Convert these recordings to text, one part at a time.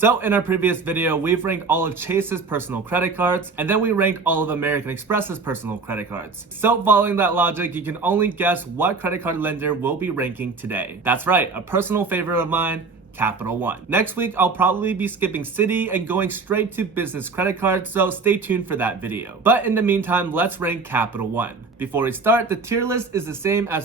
So in our previous video, we've ranked all of Chase's personal credit cards, and then we ranked all of American Express's personal credit cards. So following that logic, you can only guess what credit card lender we'll be ranking today. That's right, a personal favorite of mine, Capital One. Next week, I'll probably be skipping Citi and going straight to business credit cards, so stay tuned for that video. But in the meantime, let's rank Capital One. Before we start, the tier list is the same as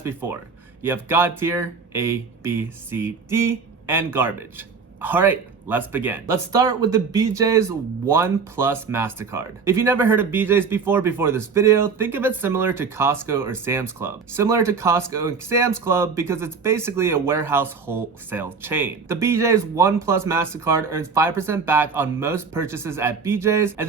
before. You have God tier, A, B, C, D, and garbage. Alright, let's begin. Let's start with the BJs One Plus MasterCard. If you never heard of BJs before this video, think of it similar to Costco or Sam's Club. Similar to Costco and Sam's Club because it's basically a warehouse wholesale chain. The BJs One Plus MasterCard earns 5% back on most purchases at BJs and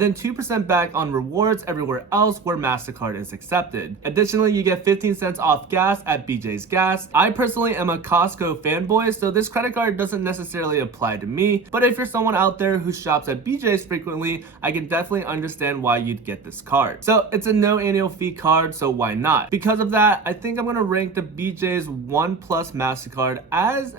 then 2% back on rewards everywhere else where MasterCard is accepted. Additionally, you get 15 cents off gas at BJ's Gas. I personally am a Costco fanboy, so this credit card doesn't necessarily apply to me, but if you're someone out there who shops at BJ's frequently, I can definitely understand why you'd get this card. So it's a no annual fee card, so why not? Because of that, I think I'm gonna rank the BJ's One Plus MasterCard as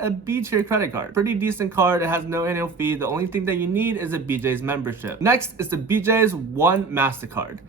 a B tier credit card. Pretty decent card, it has no annual fee. The only thing that you need is a BJ's membership. Next is the BJ's One MasterCard.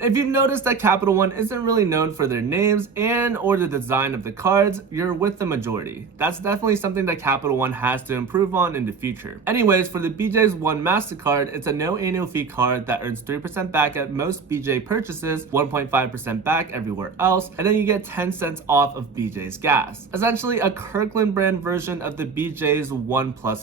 If you've noticed that Capital One isn't really known for their names and or the design of the cards, you're with the majority. That's definitely something that Capital One has to improve on in the future. Anyways, for the BJ's One MasterCard, it's a no annual fee card that earns 3% back at most BJ purchases, 1.5% back everywhere else, and then you get 10 cents off of BJ's Gas. Essentially a Kirkland brand version of the BJ's One Plus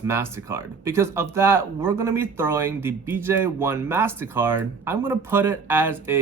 MasterCard. Because of that, we're gonna be throwing the BJ One MasterCard, I'm gonna put it as a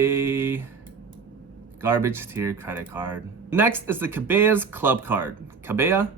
garbage tier credit card. Next is the Cabea's Club Card. Cabea,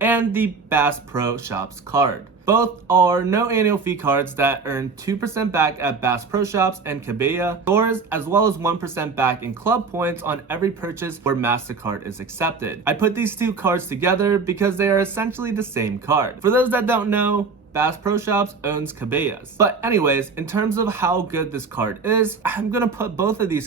and the Bass Pro Shops card. Both are no annual fee cards that earn 2% back at Bass Pro Shops and Cabea stores, as well as 1% back in club points on every purchase where MasterCard is accepted. I put these two cards together because they are essentially the same card. For those that don't know, Bass Pro Shops owns Cabea's. But anyways, in terms of how good this card is, I'm gonna put both of these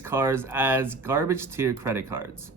cards as garbage tier credit cards.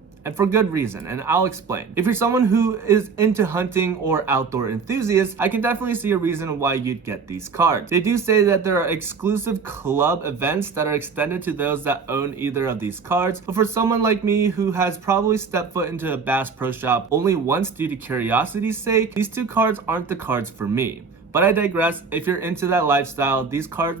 And for good reason, and I'll explain. If you're someone who is into hunting or outdoor enthusiasts, I can definitely see a reason why you'd get these cards. They do say that there are exclusive club events that are extended to those that own either of these cards, but for someone like me who has probably stepped foot into a Bass Pro Shop only once due to curiosity's sake, these two cards aren't the cards for me. But I digress. If you're into that lifestyle, these cards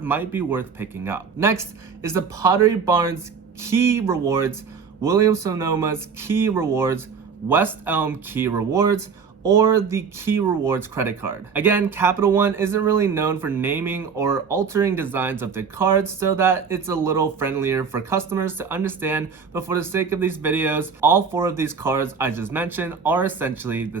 might be worth picking up. Next is the Pottery Barn's Key Rewards, Williams-Sonoma's Key Rewards, West Elm Key Rewards, or the Key Rewards credit card. Again, Capital One isn't really known for naming or altering designs of the cards so that it's a little friendlier for customers to understand, but for the sake of these videos, all four of these cards I just mentioned are essentially the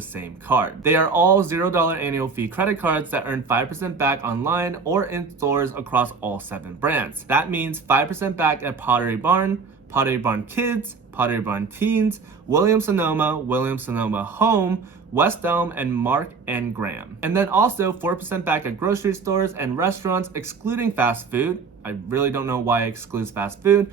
same card. They are all $0 annual fee credit cards that earn 5% back online or in stores across all 7 brands. That means 5% back at Pottery Barn, Pottery Barn Kids, Pottery Barn Teens, Williams-Sonoma Home, West Elm, and Mark and Graham. And then also 4% back at grocery stores and restaurants excluding fast food. I really don't know why it excludes fast food,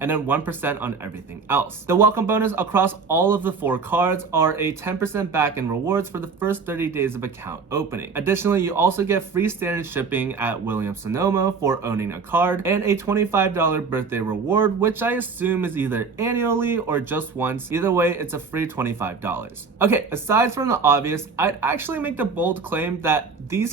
and then 1% on everything else. The welcome bonus across all of the 4 cards are a 10% back in rewards for the first 30 days of account opening. Additionally, you also get free standard shipping at Williams-Sonoma for owning a card, and a $25 birthday reward, which I assume is either annually or just once. Either way, it's a free $25. Okay, aside from the obvious, I'd actually make the bold claim that these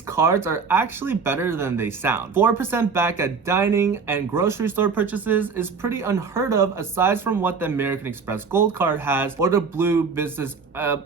cards are actually better than they sound. 4% back at dining and grocery store purchases is pretty unheard of aside from what the American Express Gold Card has, or the Blue Business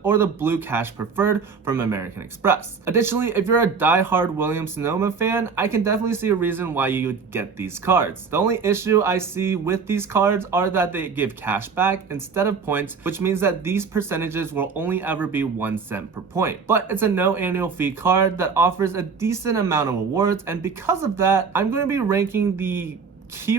or the Blue Cash Preferred from American Express. Additionally, if you're a die-hard Williams-Sonoma fan, I can definitely see a reason why you would get these cards. The only issue I see with these cards are that they give cash back instead of points, which means that these percentages will only ever be 1 cent per point. But it's a no annual fee card that offers a decent amount of rewards, and because of that, I'm going to be ranking the Key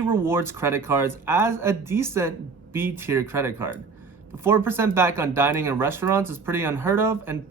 Rewards credit cards as a decent B tier credit card. The 4% back on dining and restaurants is pretty unheard of, and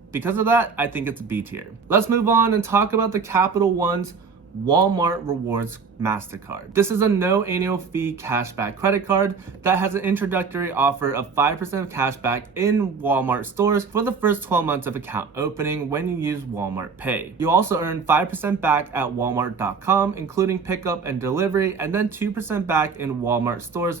because of that, I think it's B tier. Let's move on and talk about the Capital One's Walmart Rewards MasterCard. This is a no annual fee cashback credit card that has an introductory offer of 5% cashback in Walmart stores for the first 12 months of account opening when you use Walmart Pay. You also earn 5% back at walmart.com, including pickup and delivery, and then 2% back in Walmart stores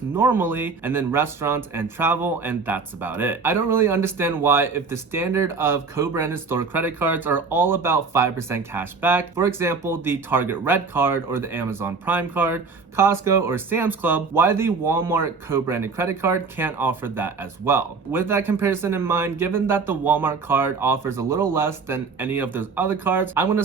normally, and then restaurants and travel, and that's about it. I don't really understand why, if the standard of co-branded store credit cards are all about 5% cash back, for example, the Target Red Card or the Amazon Prime card, Costco or Sam's Club, why the Walmart co-branded credit card can't offer that as well. With that comparison in mind, given that the Walmart card offers a little less than any of those other cards, I'm going to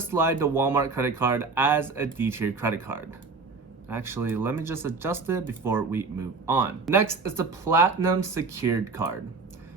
slide the Walmart credit card as a D-tier credit card. Actually, let me just adjust it before we move on. Next is the Platinum Secured Card.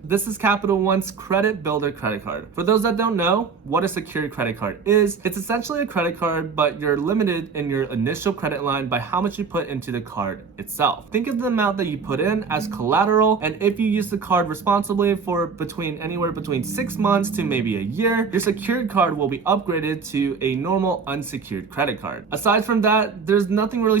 This is Capital One's Credit Builder credit card. For those that don't know what a secured credit card is, it's essentially a credit card, but you're limited in your initial credit line by how much you put into the card itself. Think of the amount that you put in as collateral, and if you use the card responsibly for anywhere between 6 months to maybe a year, your secured card will be upgraded to a normal unsecured credit card. Aside from that, there's nothing really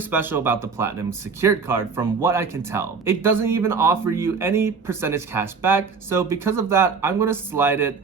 special about the Platinum Secured Card from what I can tell. It doesn't even offer you any percentage cash back. So because of that, I'm going to slide it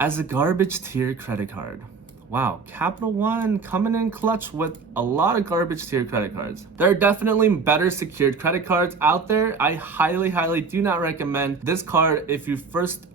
as a garbage tier credit card. Wow, Capital One coming in clutch with a lot of garbage tier credit cards. There are definitely better secured credit cards out there. I highly do not recommend this card if you're first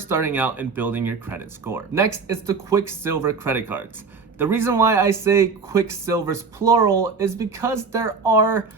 starting out and building your credit score. Next is the Quicksilver credit cards. The reason why I say Quicksilver's plural is because there are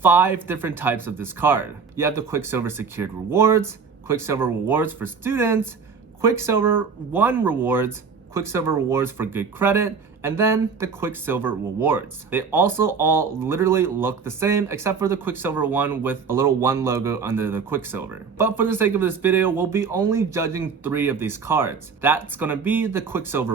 5 different types of this card. You have the Quicksilver Secured Rewards, Quicksilver Rewards for Students, Quicksilver One Rewards, Quicksilver Rewards for Good Credit, and then the Quicksilver Rewards. They also all literally look the same except for the Quicksilver one with a little one logo under the Quicksilver. But for the sake of this video, we'll be only judging 3 of these cards. That's gonna be the Quicksilver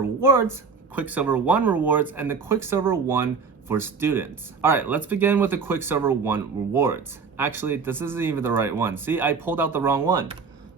Rewards, Quicksilver One Rewards, and the Quicksilver One for Students. All right, let's begin with the Quicksilver One Rewards. Actually, this isn't even the right one. See, I pulled out the wrong one.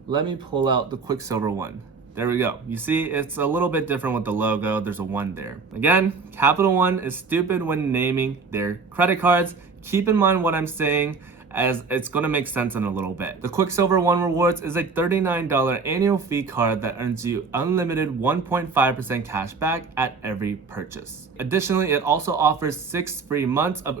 Let me pull out the Quicksilver one. There we go. You see, it's a little bit different with the logo. There's a 1 there. Again, Capital One is stupid when naming their credit cards. Keep in mind what I'm saying, as it's going to make sense in a little bit. The Quicksilver One Rewards is a $39 annual fee card that earns you unlimited 1.5% cash back at every purchase. Additionally, it also offers 6 free months of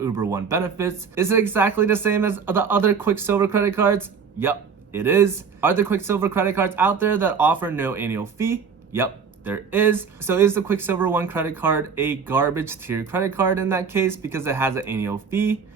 Uber One benefits. Is it exactly the same as the other Quicksilver credit cards? Yep, it is. Are there Quicksilver credit cards out there that offer no annual fee? Yep, there is. So is the Quicksilver One credit card a garbage tier credit card in that case because it has an annual fee?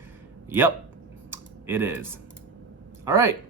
Yep, it is. All right,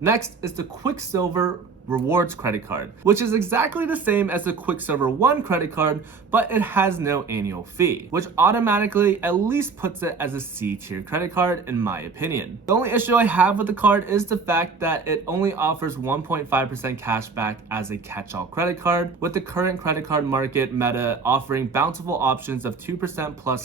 next is the Quicksilver Rewards credit card, which is exactly the same as the Quicksilver One credit card, but it has no annual fee, which automatically at least puts it as a C tier credit card in my opinion. The only issue I have with the card is the fact that it only offers 1.5% cash back as a catch-all credit card, with the current credit card market meta offering bountiful options of 2% plus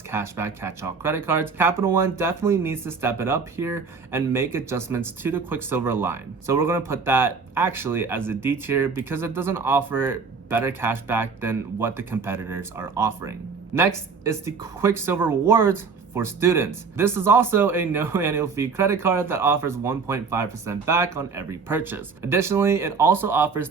cashback catch-all credit cards. Capital One definitely needs to step it up here and make adjustments to the Quicksilver line. So we're gonna put that actually as a D tier because it doesn't offer better cashback than what the competitors are offering. Next is the Quicksilver Rewards for Students. This is also a no annual fee credit card that offers 1.5% back on every purchase. Additionally, it also offers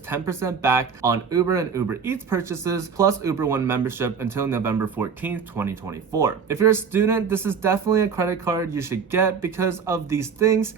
10% back on Uber and Uber Eats purchases, plus Uber One membership until November 14th, 2024. If you're a student, this is definitely a credit card you should get because of these things.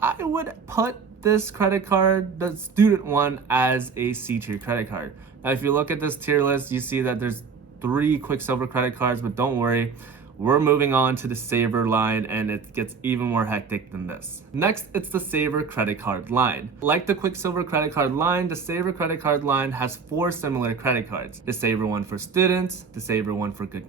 I would put this credit card, the student one, as a C tier credit card. Now, if you look at this tier list, you see that there's 3 Quicksilver credit cards, but don't worry, we're moving on to the Savor line and it gets even more hectic than this. Next, it's the Savor credit card line. Like the Quicksilver credit card line, the Savor credit card line has 4 similar credit cards. The Savor One for Students, the Savor One for Good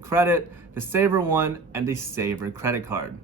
Credit, the Savor One, and the Savor credit card.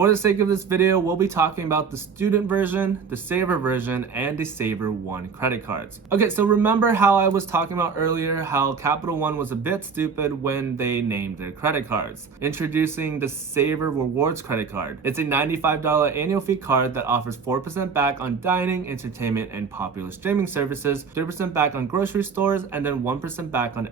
For the sake of this video, we'll be talking about the student version, the Savor version, and the Savor One credit cards. Okay, so remember how I was talking about earlier how Capital One was a bit stupid when they named their credit cards. Introducing the Savor Rewards credit card. It's a $95 annual fee card that offers 4% back on dining, entertainment, and popular streaming services, 3% back on grocery stores, and then 1% back on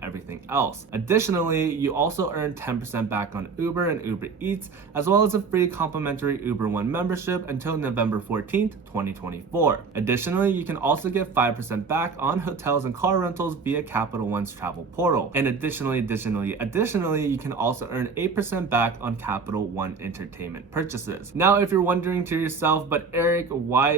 everything else. Additionally, you also earn 10% back on Uber and Uber Eats, as well as a free complimentary Uber One membership until November 14th, 2024. Additionally, you can also get 5% back on hotels and car rentals via Capital One's travel portal. And additionally, you can also earn 8% back on Capital One entertainment purchases. Now, if you're wondering to yourself, but Eric, why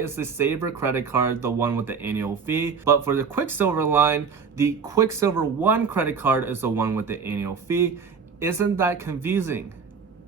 is the Savor credit card the one with the annual fee? But for the Quicksilver line, the Quicksilver One credit card is the one with the annual fee. Isn't that confusing?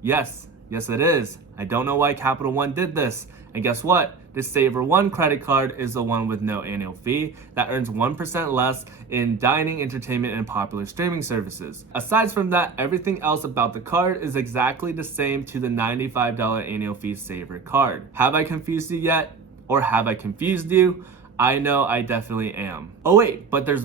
Yes, it is. I don't know why Capital One did this. And guess what? The Savor One credit card is the one with no annual fee that earns 1% less in dining, entertainment, and popular streaming services. Aside from that, everything else about the card is exactly the same to the $95 annual fee Savor card. Have I confused you yet? Or have I confused you? I know I definitely am. Oh wait, but there's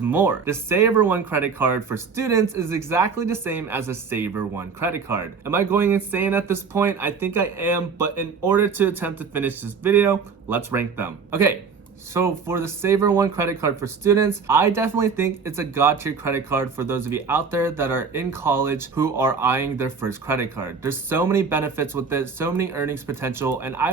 more. The Savor One credit card for students is exactly the same as a Savor One credit card. Am I going insane at this point? I think I am, but in order to attempt to finish this video, let's rank them. Okay. So for the Savor One credit card for students, I definitely think it's a god tier credit card for those of you out there that are in college who are eyeing their first credit card. There's so many benefits with it, so many earnings potential, and I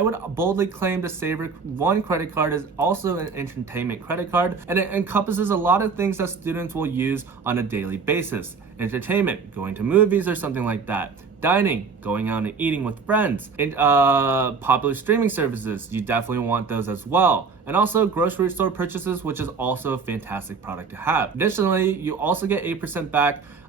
would boldly claim the Savor One credit card is also an entertainment credit card, and it encompasses a lot of things that students will use on a daily basis. Entertainment, going to movies or something like that. Dining, going out and eating with friends. And popular streaming services, you definitely want those as well. And also grocery store purchases, which is also a fantastic product to have. Additionally, you also get 8% back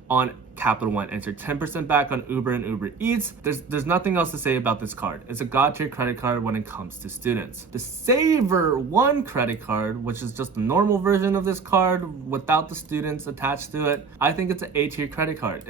on Capital One, enter 10% back on Uber and Uber Eats. There's nothing else to say about this card. It's a god tier credit card when it comes to students. The Savor One credit card, which is just the normal version of this card without the students attached to it, I think it's an A tier credit card.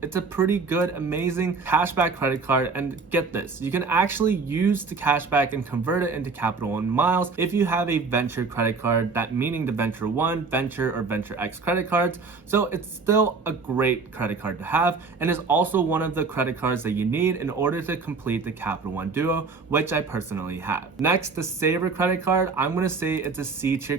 It's a pretty good, amazing cashback credit card, and get this, you can actually use the cashback and convert it into Capital One miles if you have a Venture credit card, that meaning the VentureOne, Venture, or VentureX credit cards. So it's still a great credit card to have, and is also one of the credit cards that you need in order to complete the Capital One Duo, which I personally have. Next, the Savor credit card, I'm gonna say it's a C tier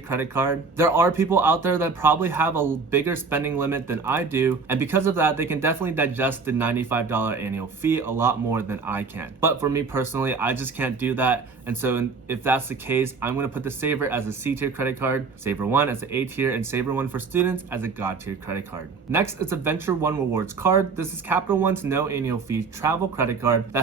credit card. There are people out there that probably have a bigger spending limit than I do, and because of that, they can definitely digest the $95 annual fee a lot more than I can. But for me personally, I just can't do that. And so if that's the case, I'm going to put the Savor as a C tier credit card, Savor One as an A tier, and Savor One for students as a god tier credit card. Next, it's a VentureOne rewards card. This is Capital One's no annual fee travel credit card that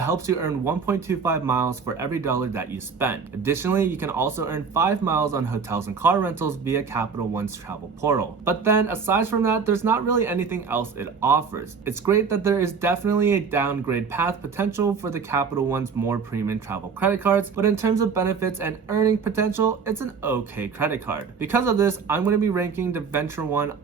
helps you earn 1.25 miles for every dollar that you spend. Additionally, you can also earn 5 miles on hotels and car rentals via Capital One's travel portal. But then aside from that, there's not really anything else it offers. It's great that there is definitely a downgrade path potential for the Capital One's more premium travel credit cards, but in terms of benefits and earning potential, it's an okay credit card. Because of this, I'm going to be ranking the VentureOne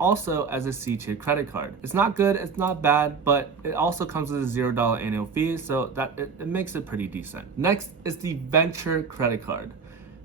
also as a C tier credit card. It's not good, it's not bad, but it also comes with a $0 annual fee, so that it makes it pretty decent. Next is the Venture credit card.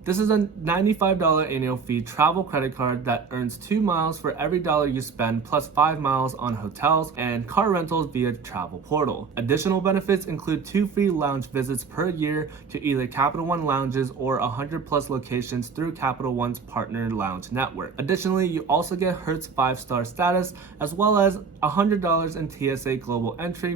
This is a $95 annual fee travel credit card that earns 2 miles for every dollar you spend, plus 5 miles on hotels and car rentals via travel portal. Additional benefits include 2 free lounge visits per year to either Capital One lounges or 100 plus locations through Capital One's partner lounge network. Additionally, you also get Hertz 5-star status, as well as $100 in TSA Global Entry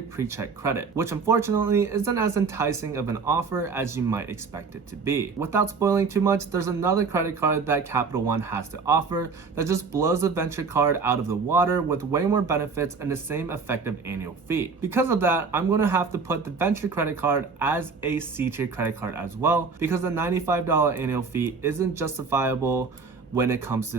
pre-check credit, which unfortunately isn't as enticing of an offer as you might expect it to be. Without spoiling too much, there's another credit card that Capital One has to offer that just blows the Venture card out of the water with way more benefits and the same effective annual fee. Because of that, I'm going to have to put the Venture credit card as a C tier credit card as well, because the $95 annual fee isn't justifiable when it comes to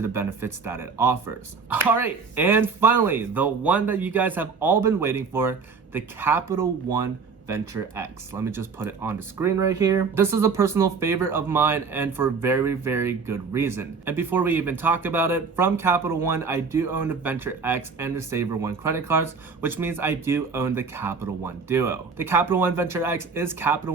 the benefits that it offers. All right, and finally, the one that you guys have all been waiting for, the Capital One VentureX. Let me just put it on the screen right here. This is a personal favorite of mine and for very, very good reason. And before we even talk about it, from Capital One, I do own the VentureX and the Savor One credit cards, which means I do own the Capital One Duo. The Capital One VentureX is Capital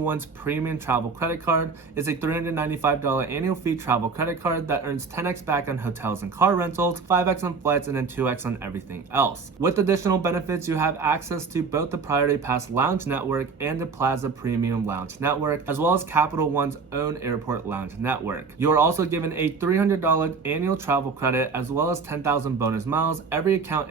One's premium travel credit card. It's a $395 annual fee travel credit card that earns 10x back on hotels and car rentals, 5x on flights, and then 2x on everything else. With additional benefits, you have access to both the Priority Pass Lounge Network and the Plaza Premium Lounge Network, as well as Capital One's own airport lounge network. You are also given a $300 annual travel credit, as well as 10,000 bonus miles every account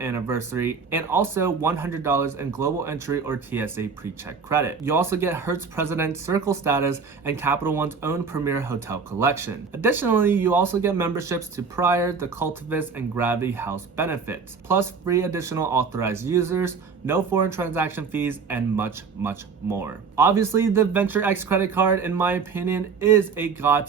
anniversary, and also $100 in global entry or TSA pre-check credit. You also get Hertz President Circle status and Capital One's own premier hotel collection. Additionally, you also get memberships to Prior, the Cultivist, and Gravity House benefits, plus free additional authorized users, no foreign transaction fees, and much, much more. Obviously, the VentureX credit card, in my opinion, is a god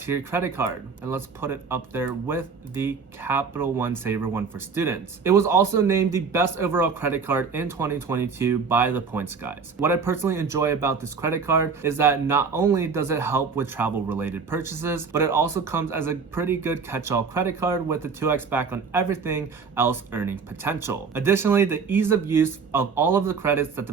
tier credit card. And let's put it up there with the Capital One Savor One for students. It was also named the best overall credit card in 2022 by the Points Guys. What I personally enjoy about this credit card is that not only does it help with travel related purchases, but it also comes as a pretty good catch-all credit card with the 2x back on everything else earning potential. Additionally, the ease of use of all of the credits that the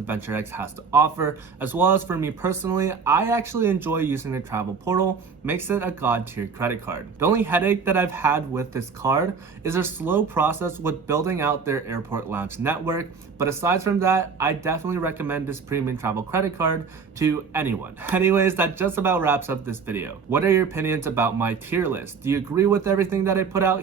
VentureX has to offer, as well as for me personally, I actually enjoy using the travel portal, makes it a god tier credit card. The only headache that I've had with this card is a slow process with building out their airport lounge network, but aside from that, I definitely recommend this premium travel credit card to anyone. Anyways, that just about wraps up this video. What are your opinions about my tier list? Do you agree with everything that I put out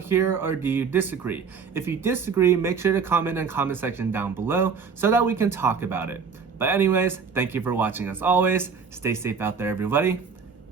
here, or do you disagree? If you disagree, make sure to comment in the comment section down below so that we can talk about it. But anyways, thank you for watching as always. Stay safe out there, everybody.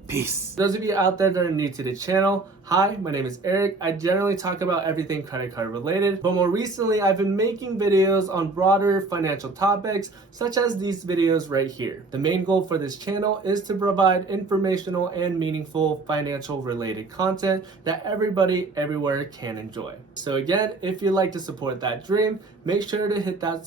Peace. Those of you out there that are new to the channel, hi, my name is Eric. I generally talk about everything credit card related, but more recently I've been making videos on broader financial topics, such as these videos right here. The main goal for this channel is to provide informational and meaningful financial related content that everybody everywhere can enjoy. So again, if you'd like to support that dream, make sure to hit that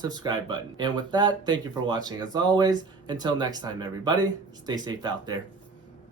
subscribe button. And with that, thank you for watching as always. Until next time, everybody, stay safe out there.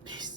Peace.